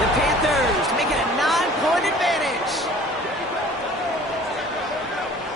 The Panthers make it a 9-point advantage.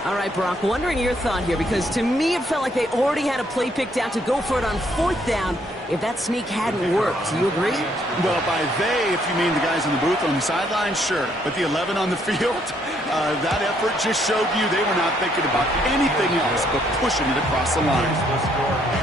All right, Brock, wondering your thought here, because to me it felt like they already had a play picked out to go for it on 4th down if that sneak hadn't worked. Do you agree? Well, by they, if you mean the guys in the booth on the sideline, sure. But the 11 on the field, that effort just showed you they were not thinking about anything else but pushing it across the line.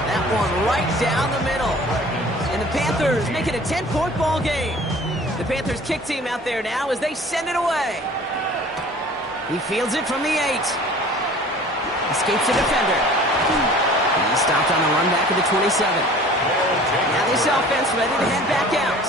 That one right down the middle. And the Panthers make it a 10-point ball game. The Panthers kick team out there now as they send it away. He fields it from the 8. Escapes the defender. And he's stopped on the run back at the 27. Now this offense ready to head back out.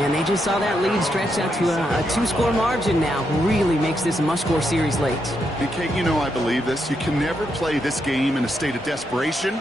And they just saw that lead stretched out to a 2-score margin now. Really makes this a must-score series late. And Kate, you know I believe this. You can never play this game in a state of desperation,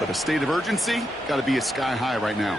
but a state of urgency got to be a sky high right now.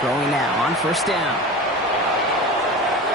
Throwing now on 1st down.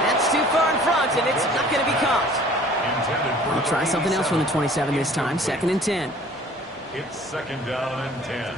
That's too far in front, and it's not going to be caught. We'll try something else from the 27 this time. 2nd and 10. It's 2nd down and 10.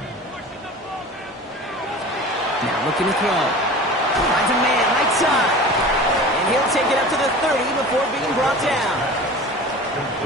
Now looking to throw. Finds a man right side. And he'll take it up to the 30 before being brought down.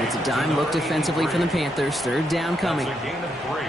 It's a dime look defensively from the Panthers. 3rd down coming. It's a gain of 3.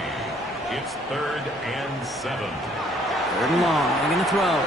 It's 3rd and 7. 3rd and long. They're going to throw.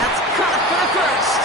That's caught for the 1st.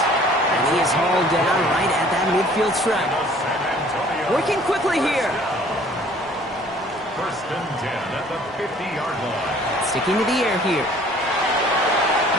And he is hauled down right at that midfield stripe. Working quickly here. 1st and 10 at the 50-yard line. Sticking to the air here.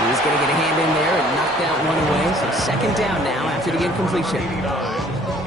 He's going to get a hand in there and knock that one away. So 2nd down now after the incompletion.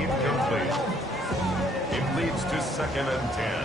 Incomplete. It leads to 2nd and 10.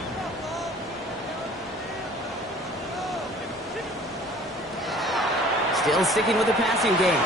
Still sticking with the passing game.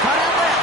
Cut out left.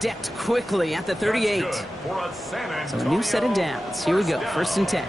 Decked quickly at the 38. So a new set of downs. Here we go. 1st and 10.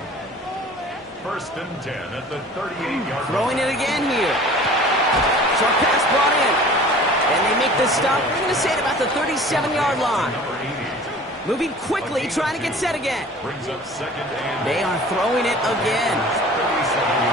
1st and 10 at the 38-yard line. Throwing it again here. Short pass brought in. And they make the stop. We're going to say it about the 37-yard line. Moving quickly, trying to get set again. Brings up 2nd and They are throwing it again.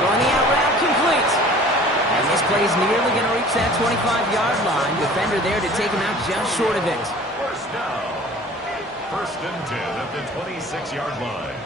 Throwing the out route complete. And this play is nearly going to reach that 25-yard line. Defender there to take him out just short of it. 1st down. 1st and 10 at the 26-yard line.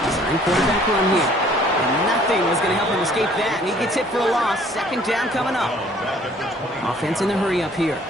Design quarterback run here. And nothing was going to help him escape that. And he gets hit for a loss. 2nd down coming up. Offense in the hurry up here.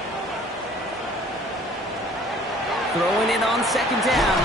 Throwing it on 2nd down.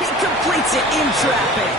He completes it in traffic.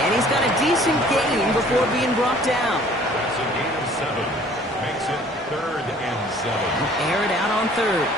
And he's got a decent gain before being brought down. That's a gain of 7. Makes it 3rd and 7. Air it out on 3rd.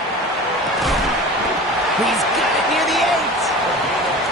He's got it near the 8.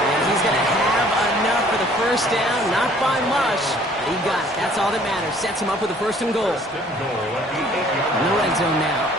And he's going to have enough for the 1st down. Not by much. He got it. That's all that matters. Sets him up with a 1st and goal. 1st and goal at the 8-yard line. In the red zone now.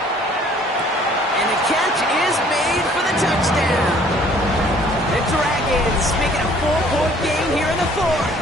And the catch is made for the touchdown. The Dragons make it a 4-point game here in the 4th.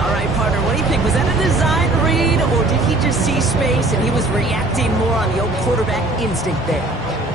All right, partner, what do you think? Was that a design read, or did he just see space and he was reacting more on the old quarterback instinct there?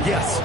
Yes.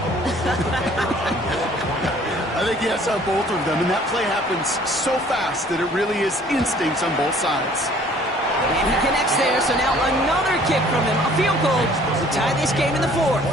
I think yes on both of them, and that play happens so fast that it really is instincts on both sides. And he connects there, so now another kick from him, a field goal to tie this game in the 4th.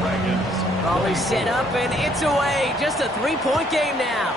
Dragons. Ball is set up, and it's away. Just a 3-point game now.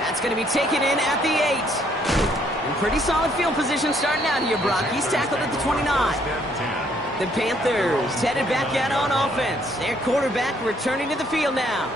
That's going to be taken in at the 8. In pretty solid field position starting out here, Brock. He's tackled at the 29. The Panthers headed back out on offense. Their quarterback returning to the field now.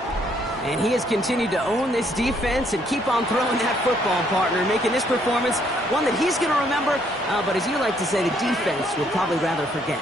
And he has continued to own this defense and keep on throwing that football, partner, making this performance one that he's going to remember, but as you like to say, the defense would probably rather forget.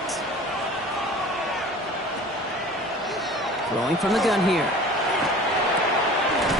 Throwing from the gun here.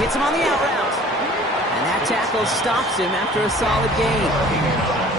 Hits him on the out route. And that tackle stops him after a solid gain.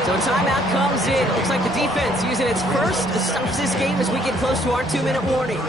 So timeout comes in. Looks like the defense using its first stops this game as we get close to our 2-minute warning.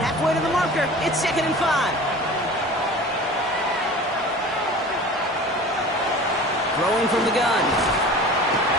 Halfway to the marker. It's 2nd and 5. Throwing from the gun.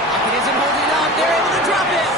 Pocket isn't holding up. They're able to drop it.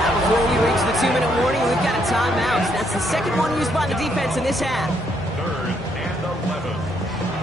Now before we reach the 2-minute warning, we've got a timeout. That's the second one used by the defense in this half. 3rd and 11.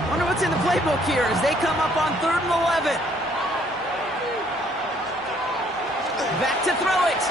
Wonder what's in the playbook here as they come up on 3rd and 11. Back to throw it.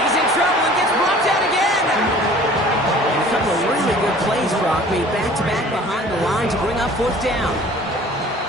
He's in trouble and gets brought down again. And a couple of really good plays, Brock, made back-to-back behind the line to bring up 4th down.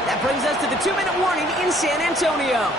That brings us to the 2-minute warning in San Antonio.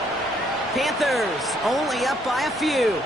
Panthers only up by a few.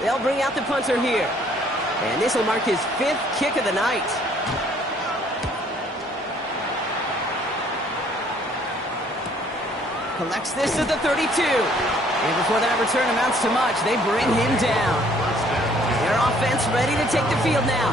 They'll bring out the punter here. And this will mark his 5th kick of the night. Collects this at the 32. And before that return amounts to much, they bring him down. Their offense ready to take the field now.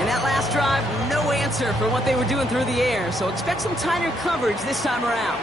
In that last drive, no answer for what they were doing through the air, so expect some tighter coverage this time around.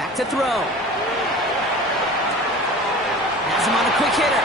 Back to throw. Has him on a quick hitter.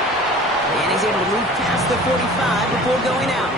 And he's able to move past the 45 before going out.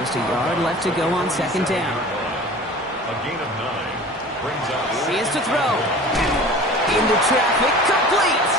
Just a yard left to go on 2nd down. A gain of 9 brings up. He is to throw. Into traffic, complete.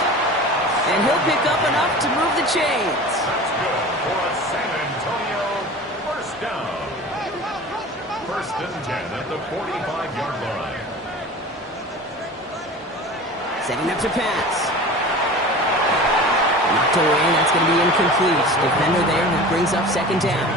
And he'll pick up enough to move the chains. That's good for a San Antonio first down. 1st and 10 at the 45-yard line. Setting up to pass. Knocked away, that's going to be incomplete. Defender there, that brings up 2nd down.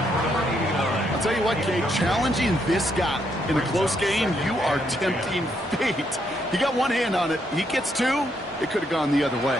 I'll tell you what, Kate, challenging this guy in a close game, you are tempting fate. He got one hand on it. He gets 2. It could have gone the other way.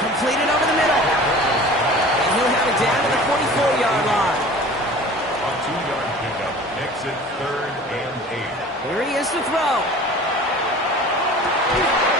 Completed over the middle. And he'll have it down to the 44-yard line. A 2-yard pickup makes it 3rd and 8. Here he is to throw.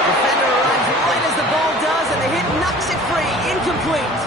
Defender arrives right as the ball does, and the hit knocks it free. Incomplete.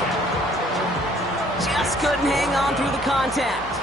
Just couldn't hang on through the contact.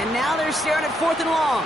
And now they're staring at 4th and long.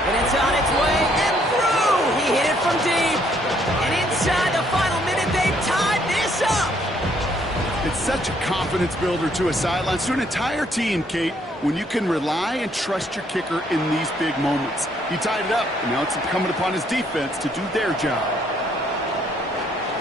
And it's on its way and through. He hit it from deep. And inside the final minute, they've tied this up. It's such a confidence builder to a sideline, to an entire team, Kate, when you can rely and trust your kicker in these big moments. He tied it up, and now it's incumbent upon his defense to do their job.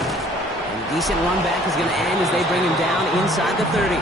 And a decent run back is going to end as they bring him down inside the 30.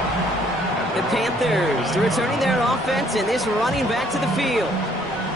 The Panthers returning their offense and this running back to the field.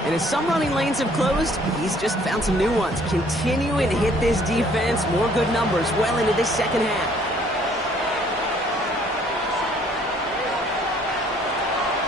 And as some running lanes have closed, he's just found some new ones, continuing to hit this defense more good numbers well into this 2nd half.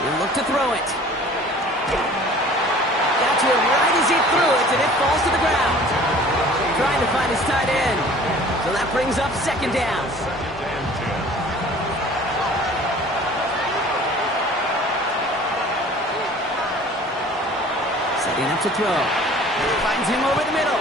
He'll look to throw it. Got to it right as he threw it, and it falls to the ground. Trying to find his tight end. So that brings up 2nd down. Setting up to throw. Finds him over the middle.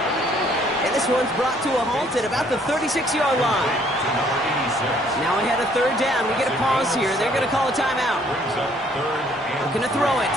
And this one's brought to a halt at about the 36-yard line. Now we had a 3rd down. We get a pause here. They're going to call a timeout. Looking to throw it.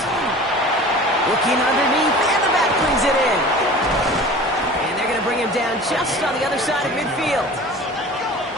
Looking underneath, and the back brings it in. And they're going to bring him down just on the other side of midfield.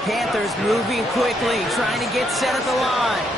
Panthers moving quickly, trying to get set at the line.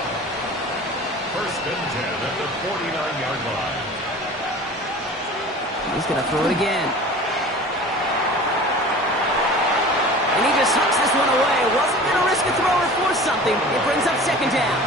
1st and 10 at the 49-yard line. He's going to throw it again. And he just hucks this one away. Wasn't going to risk a throw or force something. It brings up 2nd down.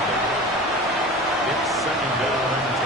It's second down and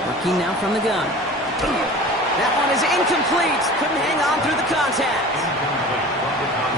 10. Working now from the gun. That one is incomplete. Couldn't hang on through the contact.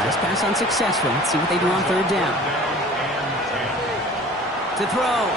Nice pass unsuccessful. Let's see what they do on third down. To throw.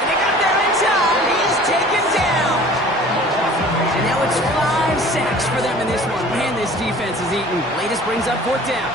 And they got there in time. He is taken down. And now it's 5 sacks for them in this one. Man, this defense is eating. Latest brings up fourth down.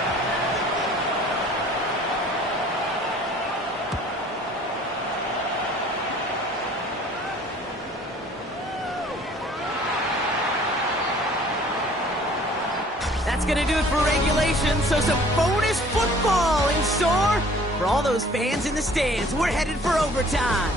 That's going to do it for regulation, so some bonus football in store for all those fans in the stands. We're headed for overtime.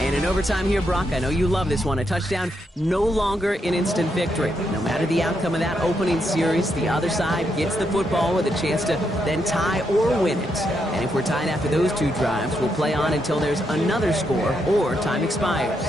And in overtime here, Brock, I know you love this one. A touchdown, no longer an instant victory. No matter the outcome of that opening series, the other side gets the football with a chance to then tie or win it. And if we're tied after those two drives, we'll play on until there's another score or time expires.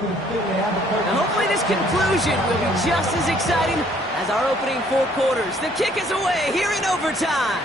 Now hopefully this conclusion will be just as exciting as our opening 4 quarters. The kick is away here in overtime.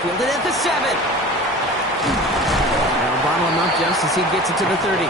Fielded at the 7. Now bottle him up just as he gets it to the 30.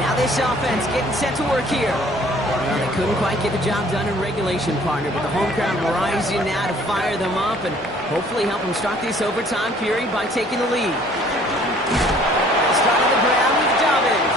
Now this offense getting set to work here. Well, they couldn't quite get the job done in regulation, partner, but the home crowd rising now to fire them up and hopefully help them start this overtime period by taking the lead. They'll start on the ground with Dobbins.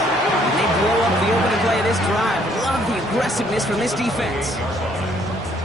They blow up the opening play of this drive. Love the aggressiveness from this defense.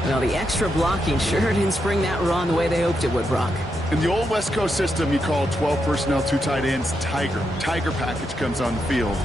Well, the extra blocking sure didn't spring that run the way they hoped it would, Brock. In the old West Coast system, you call 12 personnel, 2 tight ends, Tiger. Tiger package comes on the field.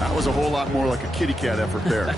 That was a whole lot more like a kitty cat effort there.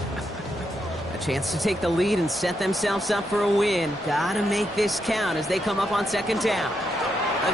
A chance to take the lead and set themselves up for a win. Gotta make this count as they come up on second down.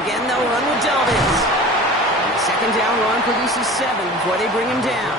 Again, they'll run with Dobbins. Second down run produces 7 before they bring him down.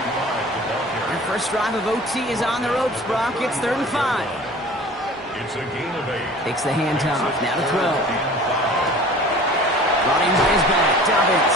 Their first drive of OT is on the ropes, Brock. It's 3rd and 5. It's a gain of 8. Takes the handoff. Now to throw. Brought in by his back, Dobbins.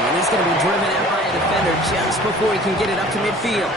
And he's going to be driven out by a defender just before he can get it up to midfield.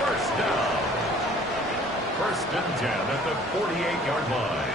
First down. First and 10 at the 48-yard line.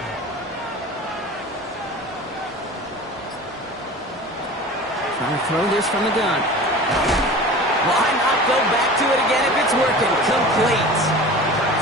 Trying to throw this from the gun. Why not go back to it again if it's working? Complete.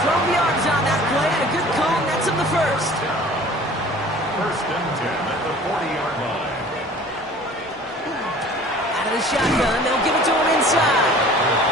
12 yards on that play and a good call. That's him the first. First and 10 at the 40-yard line. Out of the shotgun, they'll give it to him inside.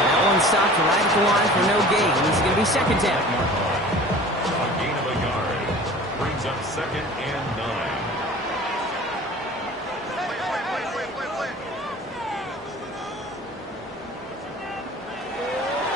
That one stopped right at the line for no gain. It's going to be second down. A gain of a yard brings up 2nd and 9.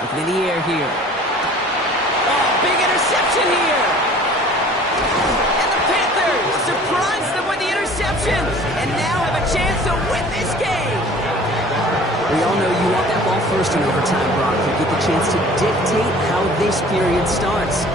Looking in the air here. Oh, big interception here. And the Panthers surprise them with the interception and now have a chance to win this game. We all know you want that ball first in overtime, Brock. You get the chance to dictate how this period starts.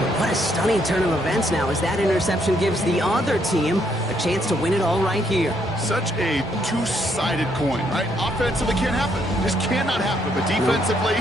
But what a stunning turn of events now as that interception gives the other team a chance to win it all right here. Such a two-sided coin, right? Offensively can't happen. Just cannot happen. But defensively,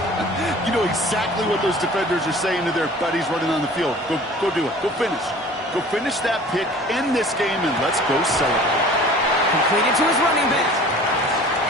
you know exactly what those defenders are saying to their buddies running on the field. Go do it. Go finish. Go finish that pick, end this game, and let's go celebrate. Completed to his running back.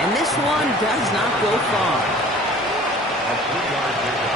And this one does not go far. A 3-yard pickup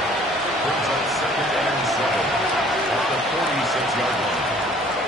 brings up 2nd and 7 at the 46-yard line.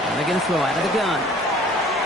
And they're going to throw out of the gun.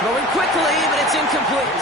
Throwing quickly, but it's incomplete.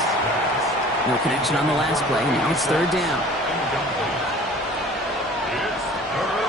No connection on the last play. Now it's 3rd down.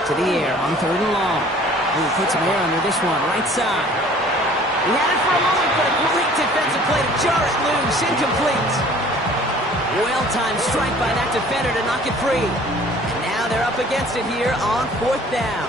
To the air on 3rd and long. Ooh, puts him there under this one, right side. He had it for a moment, but a great defensive play to jar it loose. Incomplete. Well-timed strike by that defender to knock it free. And now they're up against it here on 4th down.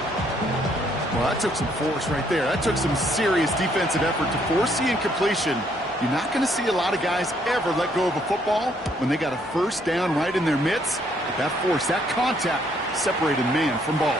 Well, that took some force right there. That took some serious defensive effort to force the incompletion. You're not going to see a lot of guys ever let go of a football when they got a first down right in their midst. But that force, that contact, separated man from ball.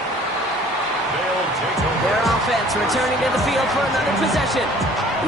They'll Their offense returning to the field for another possession.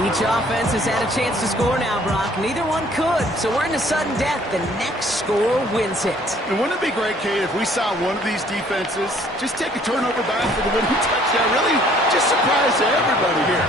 Each offense has had a chance to score now, Brock. Neither one could, so we're in a sudden death. The next score wins it. And wouldn't it be great, Kate, if we saw one of these defenses just take a turnover back for the winning touchdown? Really just surprise everybody here.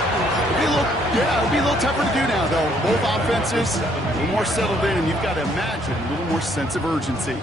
It'd be a little tougher to do now, though. Both offenses a little more settled in, and you've got to imagine a little more sense of urgency.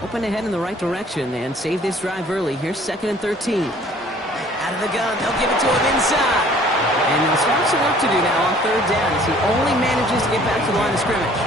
Hoping to head in the right direction and save this drive early. Here's 2nd and 13. Out of the gun, they'll give it to him inside. And he'll start some work to do now on 3rd down as he only manages to get back to the line of scrimmage.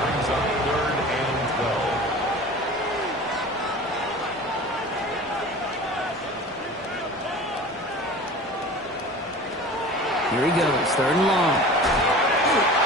Brings up 3rd and 12. Here he goes, 3rd and long.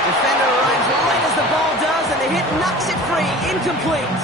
Defender arrives right as the ball does, and the hit knocks it free. Incomplete.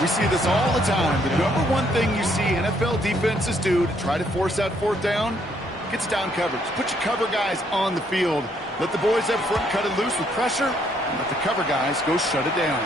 We see this all the time. The number one thing you see NFL defenses do to try to force that 4th down, gets down coverage. Put your cover guys on the field. Let the boys up front cut it loose with pressure, and let the cover guys go shut it down.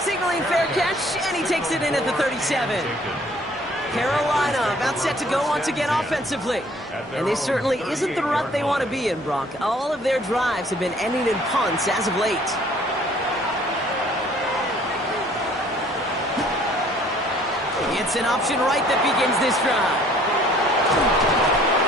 Signaling fair catch, and he takes it in at the 37. Carolina about set to go once again offensively. And this certainly isn't the rut they want to be in, Brock. All of their drives have been ending in punts as of late. It's an option right that begins this drive.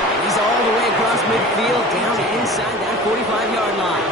And he's all the way across midfield down to inside that 45-yard line.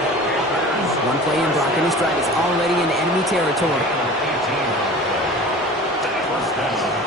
One play in, Brock, and this drive is already in enemy territory.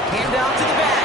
Hand off to the back.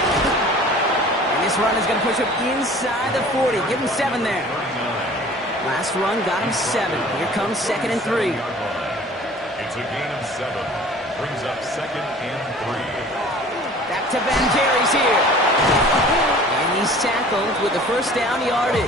And this run is going to push him inside the 40. Give him 7 there. Last run got him 7. Here comes 2nd and 3. It's a gain of 7. Brings up 2nd and 3. Back to Ben Carey's here. And he's tackled with the 1st down yardage.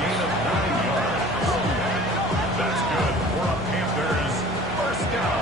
That's good for a Panthers 1st down.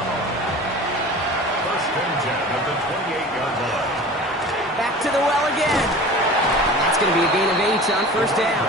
1st and 10 at the 28-yard line. Back to the well again. And that's going to be a gain of 8 on 1st down.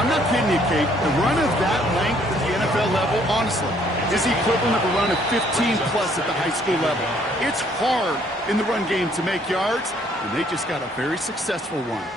I'm not kidding you, Kate. The run of that length at the NFL level, honestly, is the equivalent of a run of 15-plus at the high school level. It's hard in the run game to make yards, and they just got a very successful one.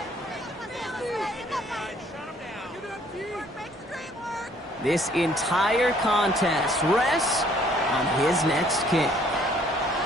This entire contest rests on his next kick.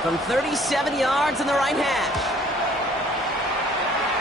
From 37 yards in the right hash.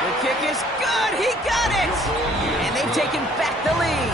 The kick is good. He got it. And they've taken back the lead.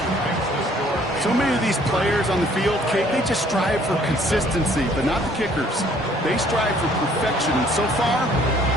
So many of these players on the field, Kate, they just strive for consistency, but not the kickers. They strive for perfection, and so far,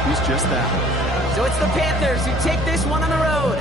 he's just that. So it's the Panthers who take this one on the road.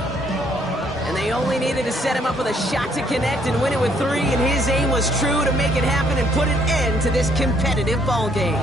And they only needed to set him up with a shot to connect and win it with 3, and his aim was true to make it happen and put an end to this competitive ball game.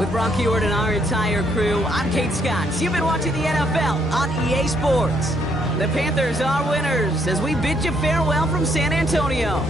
With Brock Hewitt and our entire crew, I'm Kate Scott. You've been watching the NFL on EA Sports. The Panthers are winners as we bid you farewell from San Antonio.